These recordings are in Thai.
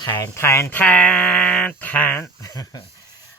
แทน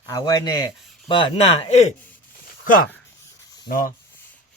เอาไว้เนี่ยเปิดหน้าเอ๊ะค่ะเนาะ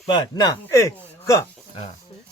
เปิดหน้าเอ๊ะค่ะ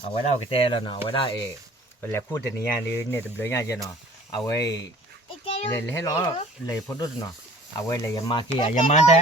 เอาไว้ได้ก็แต่แล้วเนาะเอาไว้ได้เอ๊ะเป็นแล้วพูดแต่เนี่ยนี่เนี่ยตัวเนี้ยเนาะเอาไว้เลยให้ล้อเลยพ้นดุเนาะเอาไว้เลยยามาที่ยามันแต่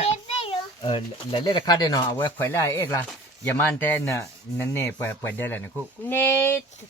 เลยเล่นคาเดเนาะเอาไว้ขวายไล่เอกละยามันแต่เนี่ยนั่นเนี่ยเปิดได้แล้วนะคุเนี่ย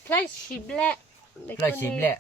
พลาชิบแหละพลาชิบแหละ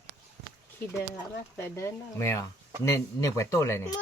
คิดเดินมาเปิดเดินไม่อ่ะเนี่ยเปิดโตเลยเนี่ย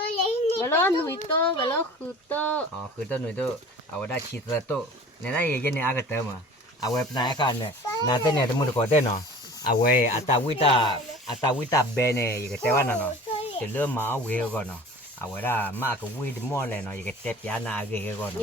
เวลาหนุ่ยโตเวลาคือโตอ๋อคือโตหนุ่ยโตเอาไว้ได้ชีสโตเนี่ยได้ยังเนี่ยอากาศเติมอ่ะเอาไว้ปนายกันเนี่ยน่าจะเนี่ยทั้งหมดก็ได้เนาะเอาไว้อัตวิตาเบเนี่ยยังก็แต่ว่าเนาะจะเริ่มมาเอาเวก่อนเนาะเอาไว้ได้มากกว่าวิดมอเลยเนาะยังก็เจ็บยานาเกยก่อนเนาะ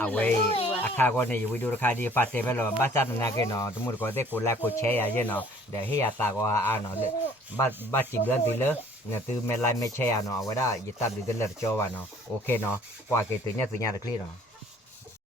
เอาไว้อาคาก่อนเนี่ยวิดูราคาดีปัตเตไปแล้วบ้าจัดนาเกเนาะทั้งหมดก็ได้กูไล่กูแชร์เยอะเนาะเดี๋ยวให้ยาตาก็อ่านเนาะบ้าจิบเดือนตีเลยเนี่ยตื่นไม่ไล่ไม่แชร์เนาะเอาไว้ได้ยึดตัดดูเดือนละจอวะเนาะโอเคเนาะกว่าเกิดตื่นเนี่ยตื่นเนี่ยตะคลีเนาะ